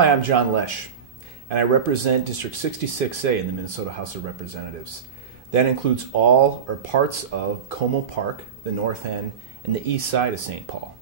Hi, I'm John Lesch, and I represent District 66A in the Minnesota House of Representatives. That includes all or parts of Como Park, the north end, and the east side of St. Paul.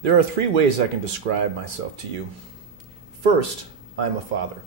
There are three ways I can describe myself to you. First, I'm a father.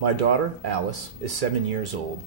My daughter, Alice, is 7 years old.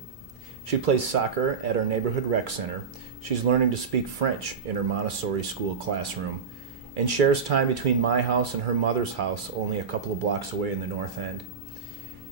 She plays soccer at our neighborhood rec center. She's learning to speak French in her Montessori school classroom and shares time between my house and her mother's house only a couple of blocks away in the north end.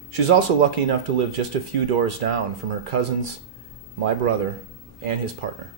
She's also lucky enough to live just a few doors down from her cousins, my brother, and his partner.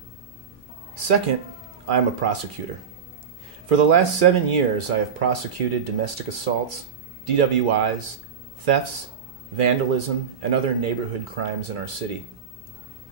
Second, I'm a prosecutor. For the last 7 years, I have prosecuted domestic assaults, DWIs, thefts, vandalism, and other neighborhood crimes in our city.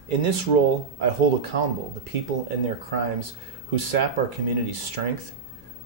In this role, I hold accountable the people and their crimes who sap our community's strength,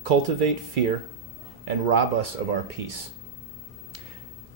cultivate fear, and rob us of our peace.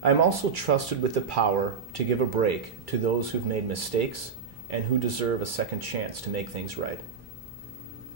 I am also trusted with the power to give a break to those who've made mistakes and who deserve a second chance to make things right.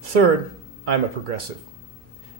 Third, I'm a progressive.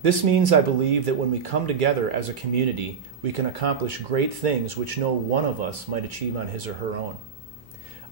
This means I believe that when we come together as a community, we can accomplish great things which no one of us might achieve on his or her own.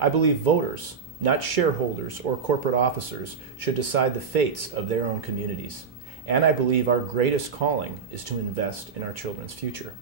I believe voters, not shareholders or corporate officers, should decide the fates of their own communities. And I believe our greatest calling is to invest in our children's future.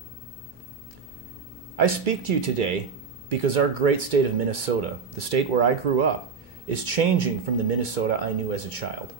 I speak to you today because our great state of Minnesota, the state where I grew up, is changing from the Minnesota I knew as a child.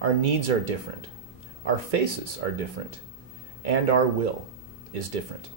Our needs are different, our faces are different, and our will is different.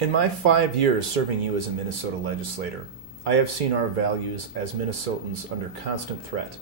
In my 5 years serving you as a Minnesota legislator, I have seen our values as Minnesotans under constant threat,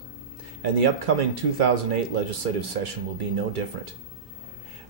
and the upcoming 2008 legislative session will be no different.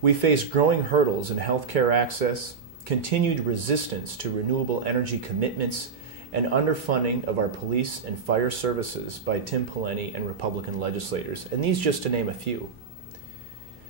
We face growing hurdles in healthcare access, continued resistance to renewable energy commitments, and underfunding of our police and fire services by Tim Pawlenty and Republican legislators, and these just to name a few.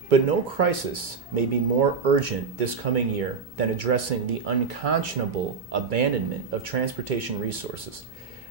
But no crisis may be more urgent this coming year than addressing the unconscionable abandonment of transportation resources,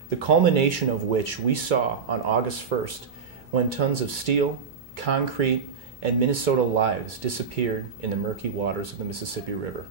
the culmination of which we saw on August 1st when tons of steel, concrete, and Minnesota lives disappeared in the murky waters of the Mississippi River.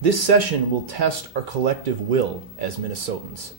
This session will test our collective will as Minnesotans.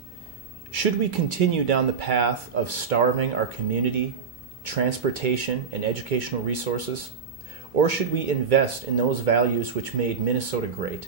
Should we continue down the path of starving our community, transportation, and educational resources? Or should we invest in those values which made Minnesota great?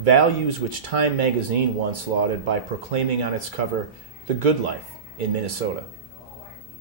Values which Time magazine once lauded by proclaiming on its cover, "The Good Life in Minnesota."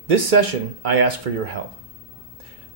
This session, I ask for your help.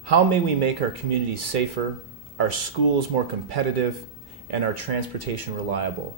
How may we make our communities safer, our schools more competitive, and our transportation reliable?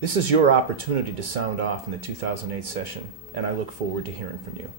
This is your opportunity to sound off in the 2008 session, and I look forward to hearing from you.